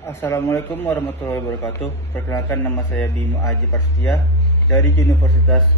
Assalamualaikum warahmatullahi wabarakatuh. Perkenalkan, nama saya Bimo Aji Prasetya dari Universitas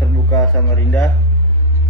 Terbuka Samarinda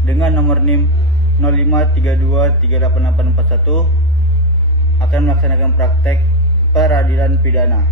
dengan nomor NIM 0532388841 akan melaksanakan praktek peradilan pidana.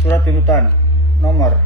Surat tuntutan nomor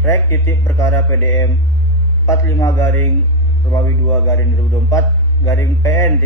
Rek titik perkara PDM 45-2-2024-PN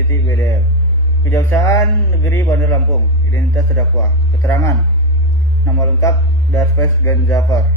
Kejaksaan Negeri Bandar Lampung. Identitas terdakwa. Keterangan: nama lengkap Darves Ganzafar.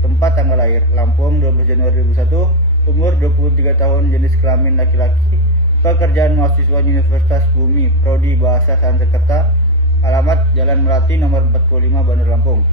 Tempat tanggal lahir Lampung 12 Januari 2001. Umur 23 tahun, jenis kelamin laki-laki. Pekerjaan mahasiswa Universitas Bumi, prodi Bahasa Sanskerta. Alamat Jalan Melati nomor 45 Bandar Lampung.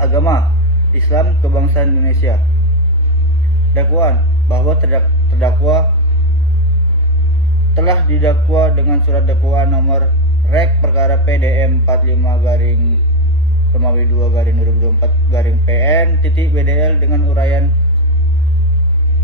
Agama Islam, kebangsaan Indonesia. Dakwaan bahwa terdakwa telah didakwa dengan surat dakwaan nomor Rek perkara PDM 45-2-2024-PN dengan uraian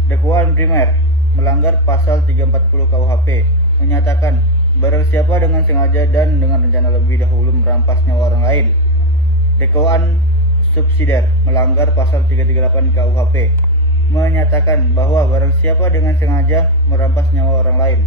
dakwaan primer melanggar pasal 340 KUHP, menyatakan barang siapa dengan sengaja dan dengan rencana lebih dahulu merampas nyawa orang lain. Dakwaan subsidiar melanggar pasal 338 KUHP, menyatakan bahwa barang siapa dengan sengaja merampas nyawa orang lain.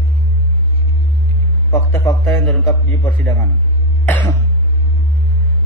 Fakta-fakta yang terungkap di persidangan.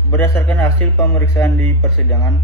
Berdasarkan hasil pemeriksaan di persidangan,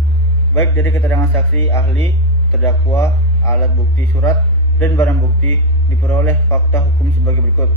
baik dari keterangan saksi, ahli, terdakwa, alat bukti, surat, dan barang bukti, diperoleh fakta hukum sebagai berikut.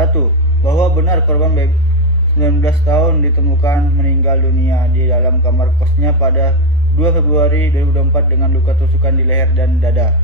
1. Bahwa benar korban 19 tahun ditemukan meninggal dunia di dalam kamar kosnya pada 2 Februari 2024 dengan luka tusukan di leher dan dada.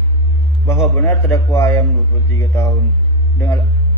Bahwa benar terdakwa yang 23 tahun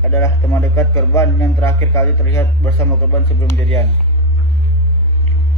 adalah teman dekat korban yang terakhir kali terlihat bersama korban sebelum kejadian.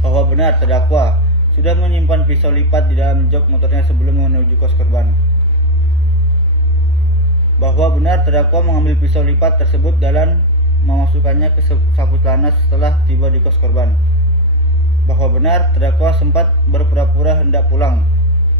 Bahwa benar terdakwa sudah menyimpan pisau lipat di dalam jok motornya sebelum menuju kos korban. Bahwa benar terdakwa mengambil pisau lipat tersebut dan memasukkannya ke saku celana setelah tiba di kos korban. Bahwa benar terdakwa sempat berpura-pura hendak pulang,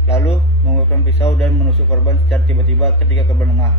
lalu mengeluarkan pisau dan menusuk korban secara tiba-tiba ketika korban lengah.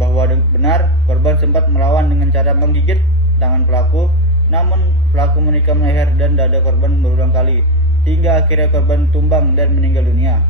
Bahwa benar korban sempat melawan dengan cara menggigit tangan pelaku, namun pelaku menikam leher dan dada korban berulang kali hingga akhirnya korban tumbang dan meninggal dunia.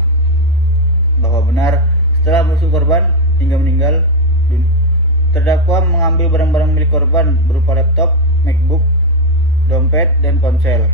Bahwa benar setelah menusuk korban hingga meninggal, terdakwa mengambil barang-barang milik korban berupa laptop, MacBook, dompet, dan ponsel.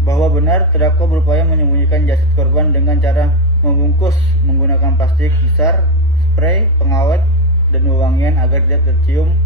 Bahwa benar terdakwa berupaya menyembunyikan jasad korban dengan cara membungkus menggunakan plastik besar, spray, pengawet, dan wewangian agar tidak tercium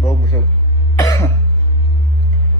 bau busuk.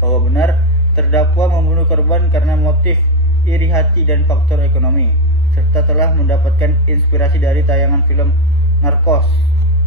Bahwa benar terdakwa membunuh korban karena motif iri hati dan faktor ekonomi, serta telah mendapatkan inspirasi dari tayangan film Narcos,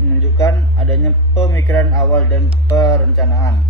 menunjukkan adanya pemikiran awal dan perencanaan.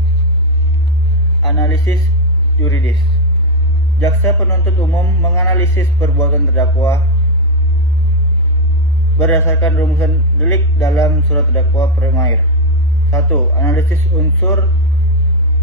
Analisis yuridis. Jaksa penuntut umum menganalisis perbuatan terdakwa berdasarkan rumusan delik dalam surat terdakwa primer. 1. Analisis unsur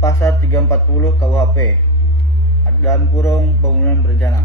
pasal 340 KUHP dalam kurung pembunuhan berencana.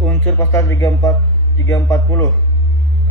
Unsur pasal 340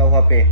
KUHP.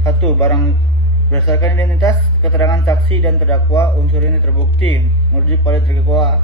1. Barang berdasarkan identitas, keterangan saksi dan terdakwa, unsur ini terbukti merujuk pada terdakwa.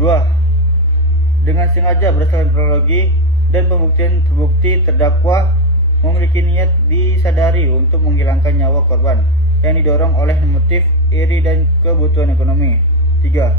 2. Dengan sengaja berdasarkan kronologi dan pembuktian terbukti terdakwa memiliki niat disadari untuk menghilangkan nyawa korban yang didorong oleh motif iri dan kebutuhan ekonomi. 3.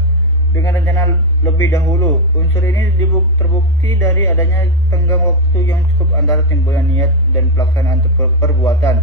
Dengan rencana lebih dahulu, unsur ini terbukti dari adanya tenggang waktu yang cukup antara timbulnya niat dan pelaksanaan perbuatan,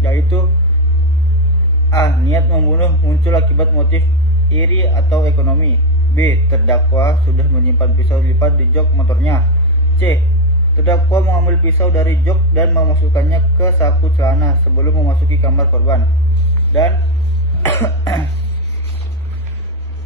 yaitu A. Niat membunuh muncul akibat motif iri atau ekonomi. B. Terdakwa sudah menyimpan pisau lipat di jok motornya. C. Terdakwa mengambil pisau dari jok dan memasukkannya ke saku celana sebelum memasuki kamar korban. Dan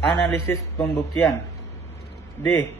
analisis pembuktian. D.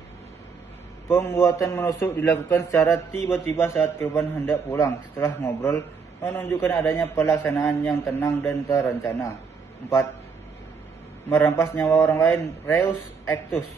Pembuatan menusuk dilakukan secara tiba-tiba saat korban hendak pulang setelah ngobrol, menunjukkan adanya pelaksanaan yang tenang dan terencana. 4. Merampas nyawa orang lain, reus actus,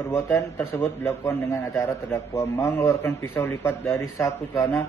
perbuatan tersebut dilakukan dengan cara terdakwa mengeluarkan pisau lipat dari saku celana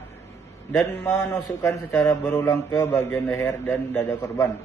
dan menusukkan secara berulang ke bagian leher dan dada korban,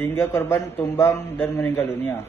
hingga korban tumbang dan meninggal dunia.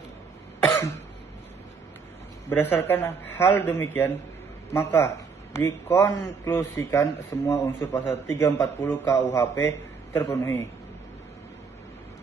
Berdasarkan hal demikian, maka dikonklusikan semua unsur pasal 340 KUHP terpenuhi.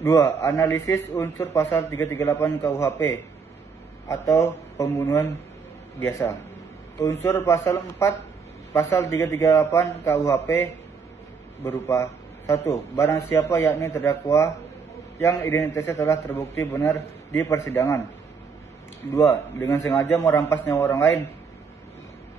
2. Analisis unsur pasal 338 KUHP atau pembunuhan biasa. Unsur pasal 338 KUHP berupa 1. Barang siapa yakni terdakwa yang identitasnya telah terbukti benar di persidangan. 2. Dengan sengaja merampas nyawa orang lain.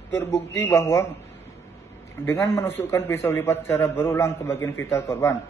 Terbukti bahwa dengan menusukkan pisau lipat secara berulang ke bagian vital korban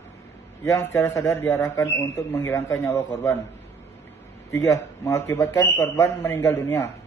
yang secara sadar diarahkan untuk menghilangkan nyawa korban. 3. Mengakibatkan korban meninggal dunia.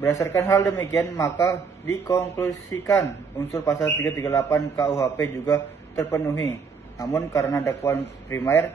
Berdasarkan hal demikian, maka dikonklusikan unsur pasal 338 KUHP juga terpenuhi. Namun karena dakwaan primer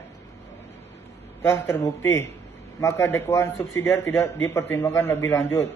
telah terbukti, maka dakwaan subsidiar tidak dipertimbangkan lebih lanjut.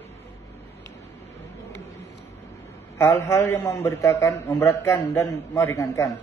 Hal-hal yang memberatkan dan meringankan.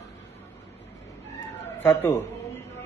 1.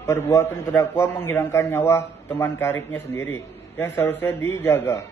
Perbuatan terdakwa menghilangkan nyawa teman karibnya sendiri yang seharusnya dijaga.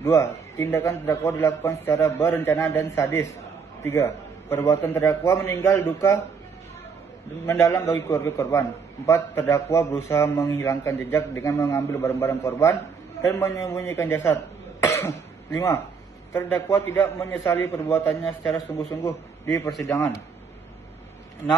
2. Tindakan terdakwa dilakukan secara berencana dan sadis. 3. Perbuatan terdakwa meninggal duka mendalam bagi keluarga korban. 4. Terdakwa berusaha menghilangkan jejak dengan mengambil barang-barang korban dan menyembunyikan jasad. 5. Terdakwa tidak menyesali perbuatannya secara sungguh-sungguh di persidangan. 6.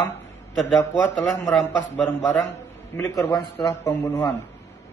Terdakwa telah merampas barang-barang milik korban setelah pembunuhan,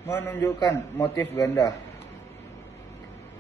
menunjukkan motif ganda.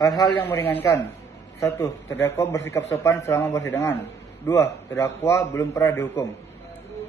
Hal-hal yang meringankan. 1. Terdakwa bersikap sopan selama persidangan. 2. Terdakwa belum pernah dihukum.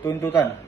Tuntutan.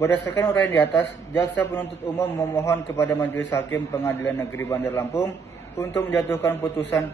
Berdasarkan uraian di atas, jaksa penuntut umum memohon kepada Majelis Hakim Pengadilan Negeri Bandar Lampung untuk menjatuhkan putusan.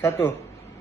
1.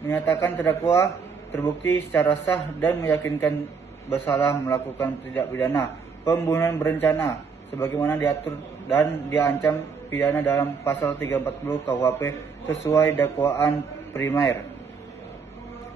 Menyatakan terdakwa terbukti secara sah dan meyakinkan bersalah melakukan tindak pidana pembunuhan berencana sebagaimana diatur dan diancam pidana dalam pasal 340 KUHP sesuai dakwaan primer.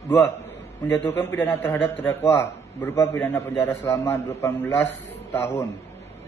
2. Menjatuhkan pidana terhadap terdakwa berupa pidana penjara selama 18 tahun.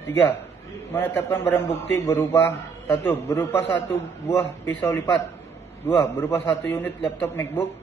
3. Menetapkan barang bukti berupa 1. Berupa 1 buah pisau lipat. 2. Berupa 1 unit laptop MacBook.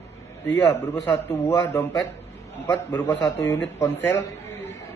3. Berupa 1 buah dompet. 4. Berupa 1 unit ponsel.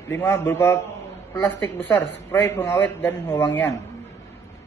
5. Berupa plastik besar, spray pengawet dan wewangian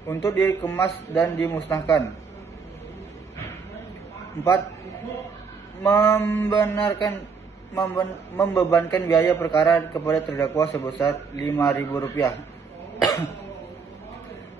untuk dikemas dan dimusnahkan. 4. Membebankan biaya perkara kepada terdakwa sebesar Rp5.000.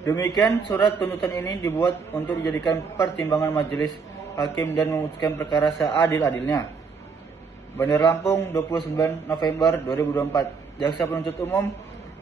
Demikian surat tuntutan ini dibuat untuk dijadikan pertimbangan majelis hakim dan memutuskan perkara seadil-adilnya. Bandar Lampung, 29 November 2024. Jaksa penuntut umum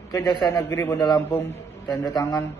Kejaksaan Negeri Bandar Lampung, tanda tangan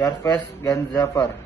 Darves Ganzafar,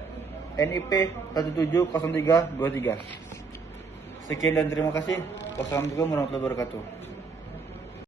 NIP 170323. Sekian dan terima kasih. Wassalamualaikum warahmatullahi wabarakatuh.